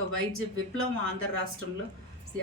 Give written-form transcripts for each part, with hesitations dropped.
ఒక వైద్య విప్లవం ఆంధ్ర రాష్ట్రంలో.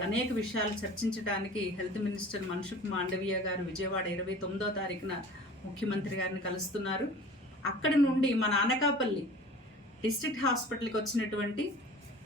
అనేక విషయాలు చర్చించడానికి హెల్త్ మినిస్టర్ మన్సుఖ్ మాండవీయ గారు విజయవాడ 29వ తారీఖున ముఖ్యమంత్రి గారిని కలుస్తున్నారు. అక్కడి నుండి మన అనకాపల్లి డిస్ట్రిక్ట్ హాస్పిటల్కి వచ్చినటువంటి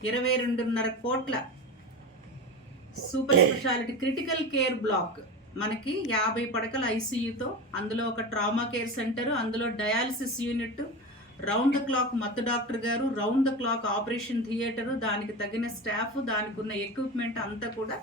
22.5 కోట్ల super speciality critical care black, మనకి 50 పడకల ఐసీయూతో, అందులో ఒక ట్రామా కేర్ సెంటర్, అందులో dialysis unit, round the clock మత్తు డాక్టర్ గారు, round the clock operation theatre, దానికి తగిన స్టాఫ్, దానికి ఉన్న ఎక్విప్మెంట్ అంతా కూడా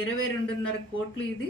22.5 కోట్లు. ఇది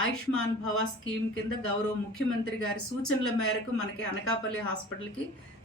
ఆయుష్మాన్ భవ స్కీమ్ కింద గౌరవ ముఖ్యమంత్రి గారి సూచనల మేరకు మనకి అనకాపల్లి హాస్పిటల్కి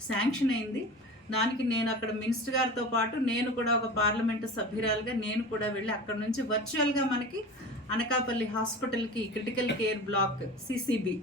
శాంక్షన్ అయింది. దానికి నేను అక్కడ మినిస్టర్ గారితో పాటు నేను కూడా ఒక పార్లమెంటు సభ్యురాలుగా నేను కూడా వెళ్ళి అక్కడ నుంచి వర్చువల్గా మనకి అనకాపల్లి హాస్పిటల్కి క్రిటికల్ కేర్ బ్లాక్ సిసిబి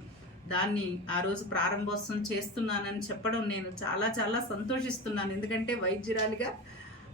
దాన్ని ఆ రోజు ప్రారంభోత్సవం చేస్తున్నానని చెప్పడం నేను చాలా చాలా సంతోషిస్తున్నాను. ఎందుకంటే వైద్యురాలిగా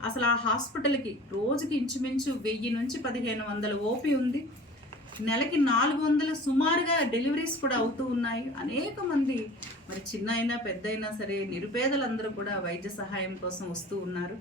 అసలు ఆ హాస్పిటల్కి రోజుకి ఇంచుమించు 1000 నుంచి 1500 ఓపీ ఉంది. నెలకి 400 సుమారుగా డెలివరీస్ కూడా అవుతూ ఉన్నాయి. అనేక మంది మరి చిన్న అయినా పెద్ద అయినా సరే నిరుపేదలందరూ కూడా వైద్య సహాయం కోసం వస్తూ ఉన్నారు.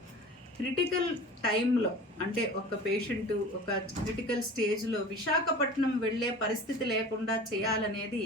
క్రిటికల్ టైంలో అంటే ఒక పేషెంట్ ఒక క్రిటికల్ స్టేజ్లో విశాఖపట్నం వెళ్ళే పరిస్థితి లేకుండా చేయాలనేది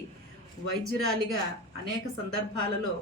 వైద్యురాలిగా అనేక సందర్భాలలో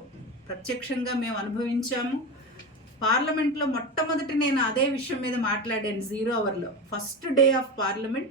ప్రత్యక్షంగా మేము అనుభవించాము. పార్లమెంట్లో మొట్టమొదటి నేను అదే విషయం మీద మాట్లాడాను. 0 అవర్లో first day of parliament,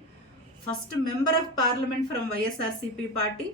first member of parliament from YSRCP party,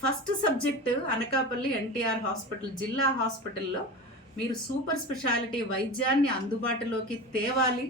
first subject Anakapalli NTR hospital జిల్లా హాస్పిటల్లో మీరు సూపర్ స్పెషాలిటీ వైద్యాన్ని అందుబాటులోకి తేవాలి.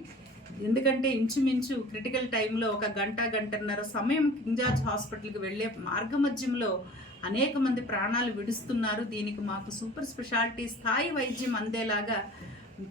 ఎందుకంటే ఇంచుమించు క్రిటికల్ టైంలో ఒక గంటన్నర సమయం కింగ్ జార్జ్ హాస్పిటల్కి వెళ్ళే మార్గమధ్యంలో అనేక మంది ప్రాణాలు విడుస్తున్నారు. దీనికి మాకు సూపర్ స్పెషాలిటీ స్థాయి వైద్యం అందేలాగా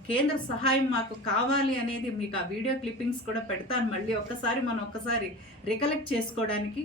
కేంద్ర సహాయం మాకు కావాలి అనేది మీకు ఆ వీడియో క్లిప్పింగ్స్ కూడా పెడతాను. మళ్ళీ ఒక్కసారి రికలెక్ట్ చేసుకోవడానికి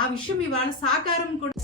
ఆ విషయం ఇవాళ సాకారం కూడా